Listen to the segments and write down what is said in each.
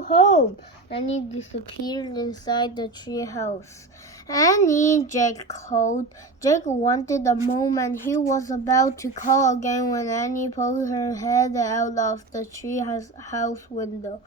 home. Annie disappeared inside the treehouse. Annie, Jack called. Jack wanted a moment. He was about to call again when Annie poked her head out of the treehouse window.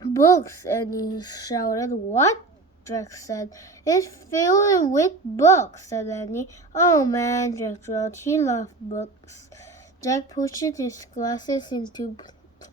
Books, Annie shouted. What? Jack said. It's filled with books, said Annie. Oh man, Jack wrote. He loved books. Jack pushed his glasses into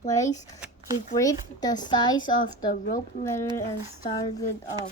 place. He gripped the sides of the rope ladder and started up.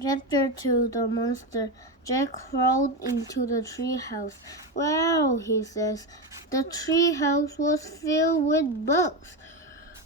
Chapter 2, The Monster. Jack crawled into the treehouse. Wow, he says. The treehouse was filled with books.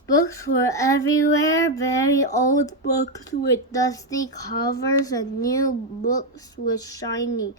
Books were everywhere, very old books with dusty covers and new books with shiny,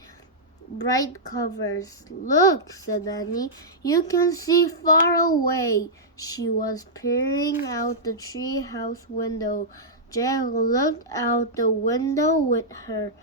bright covers. Look, said Annie. You can see far away. She was peering out the treehouse window. Jack looked out the window with her.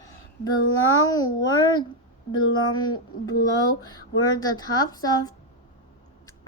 Below were the tops of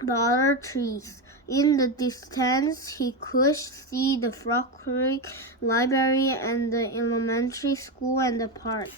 the other trees. In the distance, he could see the Frog Creek Library and the elementary school and the park.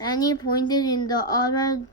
Annie pointed in the other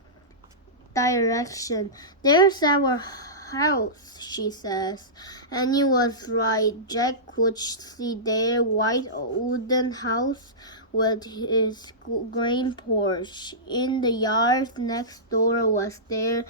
direction. There's our house, she says. Annie was right. Jack could see their white wooden house with its green porch. In the yard next door was their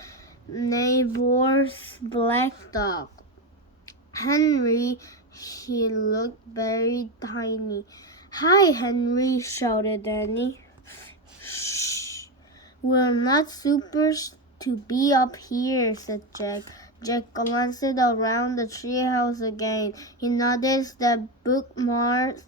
neighbor's black dog. Henry, he looked very tiny. Hi, Henry, shouted Annie. Shh, we're not supposed to be up here, said Jack. Jack glanced around the treehouse again. He noticed that bookmarks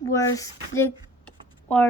were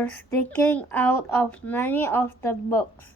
sticking out of many of the books.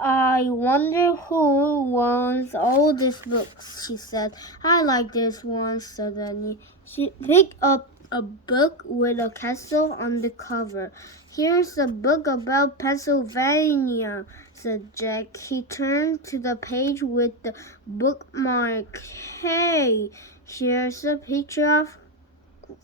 I wonder who owns all these books, she said. I like this one, said Annie. She picked up a book with a castle on the cover. Here's a book about Pennsylvania, said Jack. He turned to the page with the bookmark. Hey, here's a picture of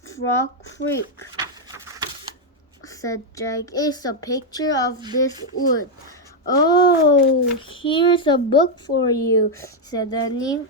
Frog Creek, said Jack. It's a picture of this wood. Oh, here's a book for you, said Annie.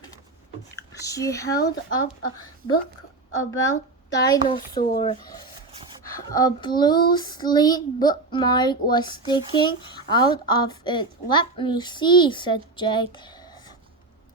She held up a book about dinosaurs. A blue sleek bookmark was sticking out of it. Let me see, said Jack.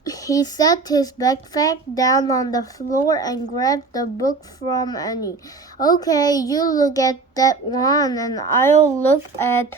He set his backpack down on the floor and grabbed the book from Annie. Okay, you look at that one and I'll look at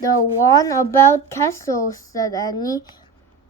the one about castles, said Annie.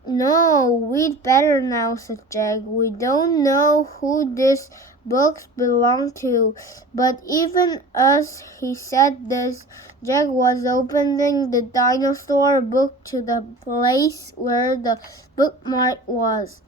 No, we'd better now, said Jack. We don't know who these books belong to. But even as he said this, Jack was opening the dinosaur book to the place where the bookmark was.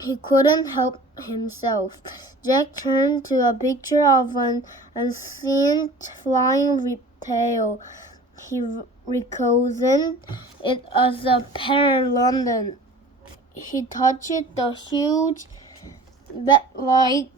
He couldn't help himself. Jack turned to a picture of an ancient flying reptile. He recognized it as a pteranodon. He touched the huge bat-like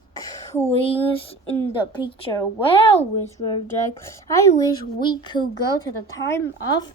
wings in the picture. Well, whispered Jack, I wish we could go to the time of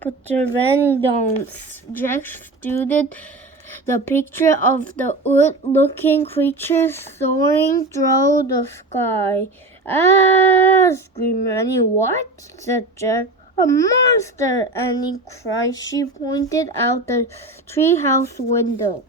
pteranodons. Jack studied the picture of the wood-looking creature soaring through the sky. Ah, screamed Annie. What? Said Jack. A monster! Annie cried. She pointed out the treehouse window.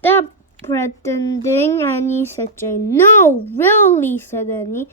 Stop pretending, Annie, said Jane. No, really, said Annie.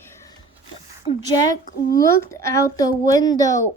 Jack looked out the window.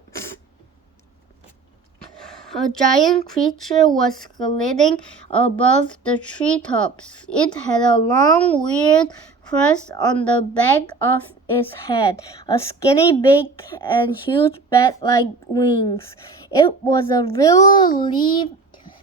A giant creature was gliding above the treetops. It had a long, weird crest on the back of its head, a skinny beak, and huge bat-like wings. It was a real leaf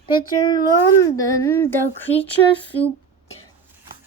pteranodon. The creature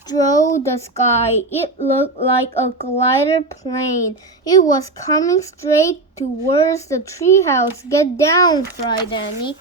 through the sky. It looked like a glider plane. It was coming straight towards the treehouse. Get down, cried Annie.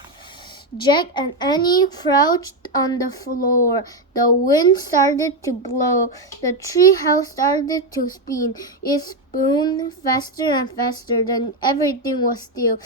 Jack and Annie crouched on the floor. The wind started to blow. The treehouse started to spin. It spun faster and faster. Then everything was still.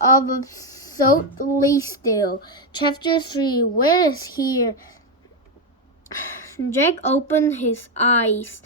Absolutely still. Chapter 3. Where is here? Jack opened his eyes.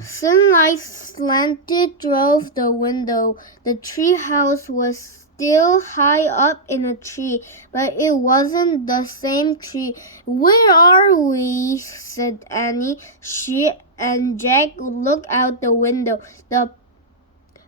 Sunlight slanted through the window. The treehouse was still high up in a tree, but it wasn't the same tree. Where are we? Said Annie. She and Jack looked out the window. The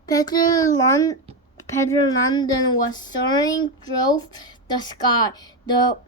Peter London was soaring through the sky. The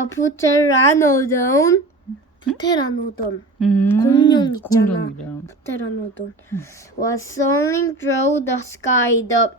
Pteranodon. 공룡 있잖아. Pteranodon was soaring through the sky. The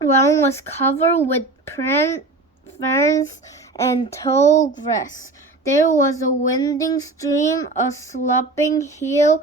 ground was covered with ferns and tall grass. There was a winding stream, a sloping hill,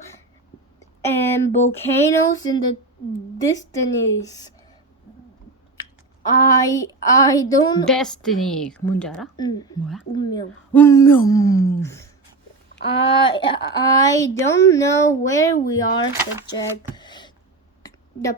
and volcanoes in the distance. I don't. Destiny 뭔지 알아? 뭐야? 운명. 운명. I don't know where we are, said Jack. The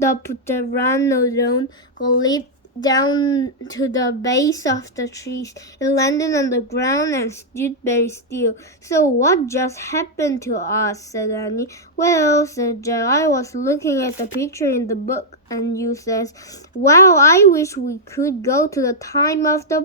Pteranodon leaped down to the base of the trees. It landed on the ground and stood very still. So what just happened to us? Said Annie. Well, said Jack, I was looking at the picture in the book, and you says, wow, I wish we could go to the time of the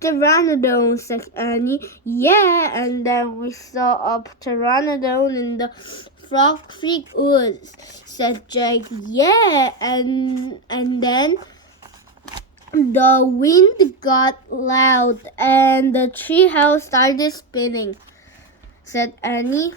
Pteranodon, said Annie. Yeah, and then we saw a Pteranodon in the Frog Creek woods, said Jack. Yeah, and then the wind got loud and the treehouse started spinning, said Annie.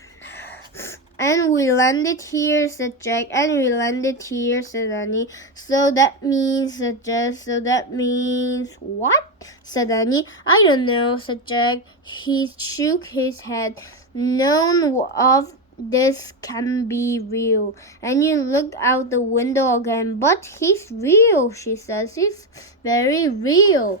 And we landed here, said Jack. And we landed here, said Annie. So that means, said Jack. So that means what? Said Annie. I don't know, said Jack. He shook his head. None of this can be real. And you looked out the window again. But he's real, she says. He's very real.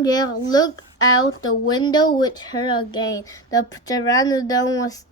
Yeah, look out the window with her again. The Pteranodon was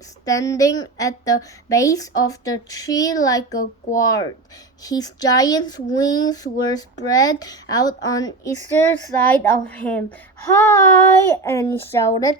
standing at the base of the tree like a guard. His giant wings were spread out on either side of him. Hi! And he shouted.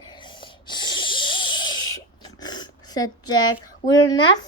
Shh! Said Jack. We're not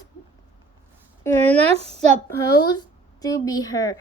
supposed to be her.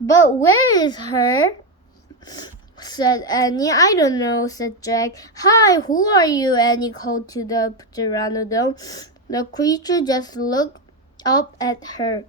But where is her? Said Annie. I don't know, said Jack. Hi, who are you? Annie called to the Pteranodon. The creature just looked up at her.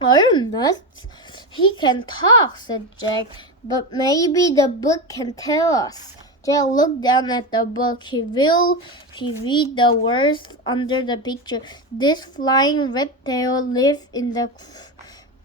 Are you nuts? He can talk, said Jack. But maybe the book can tell us. Jack looked down at the book. He read the words under the picture. This flying reptile lived in the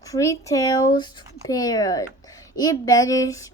Cretaceous period. It vanished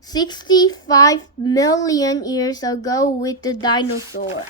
65 million years ago with the dinosaur.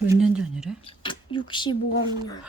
몇 년 전이래? 65억 년.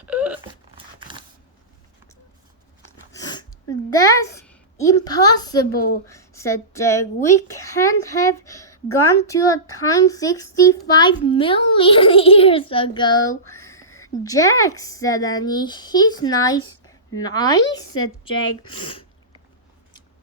That's impossible, said Jack. We can't have gone to a time 65 million years ago. Jack, said Annie. He's nice. Nice, said Jack.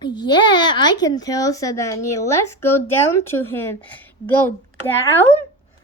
Yeah, I can tell, said Annie. Let's go down to him. Go down?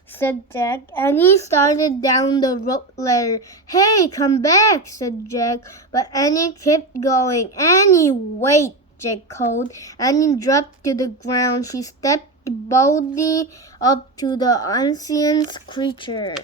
Said Jack. Annie started down the rope ladder. Hey, come back, said Jack. But Annie kept going. Annie, wait, Jack called. Annie dropped to the ground. She stepped boldly up to the ancient creature.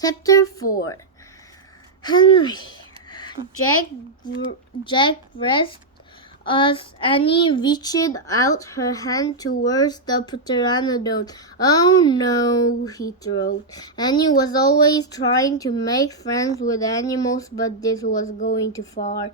Chapter 4. Henry. Jack grasped as Annie reached out her hand towards the pteranodon. Oh no, he thought. Annie was always trying to make friends with animals, but this was going too far.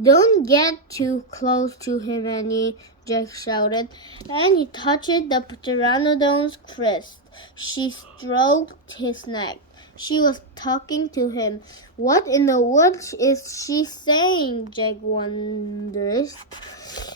Don't get too close to him, Annie, Jack shouted. Annie touched the pteranodon's crest. She stroked his neck. She was talking to him. What in the world is she saying? Jack wonders.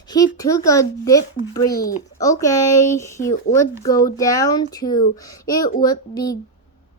He took a deep breath. Okay, he would go down too. It would be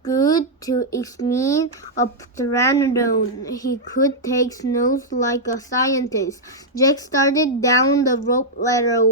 good to examine a pteranodon. He could take notes like a scientist. Jack started down the rope ladder.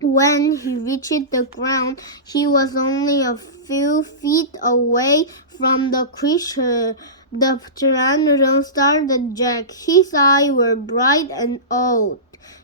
When he reached the ground, he was only a few feet away from the creature. The pteranodon stared at Jack. His eyes were bright and old.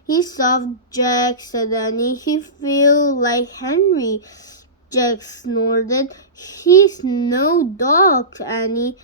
He's soft, Jack, said Annie. He feels like Henry. Jack snorted. He's no dog, Annie.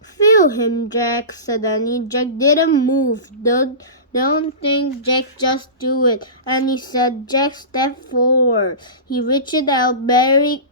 Feel him, Jack, said Annie. Jack didn't move. Don't think, Jack, just do it. Annie said. Jack stepped forward. He reached out very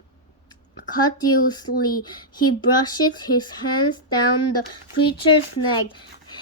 cautiously. He brushed his hands down the creature's neck.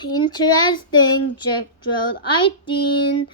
Interesting, Jack drawled. I thin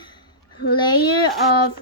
layer of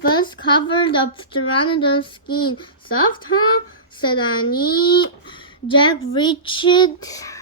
fuzz covered the pteranodon's skin. Soft, huh? Said Annie. Jack reached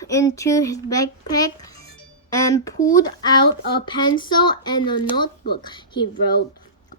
into his backpack and pulled out a pencil and a notebook. He wrote,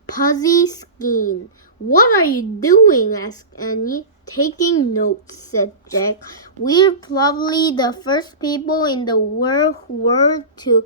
"Puzzy skin." "What are you doing?" asked Annie. "Taking notes," said Jack. "We're probably the first people in the world to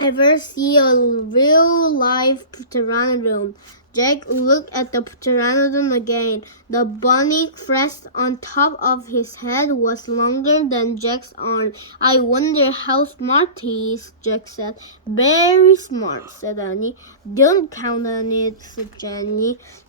ever see a real live pteranodon." Jack looked at the pteranodon again. The bony crest on top of his head was longer than Jack's arm. "I wonder how smart he is," Jack said. "Very smart," said Annie. "Don't count on it," said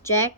Jack.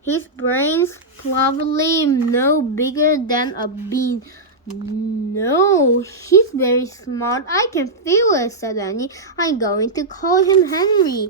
"His brain's probably no bigger than a bean." "No, he's very smart. I can feel it," said Annie. "I'm going to call him Henry."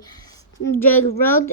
Jack rubbed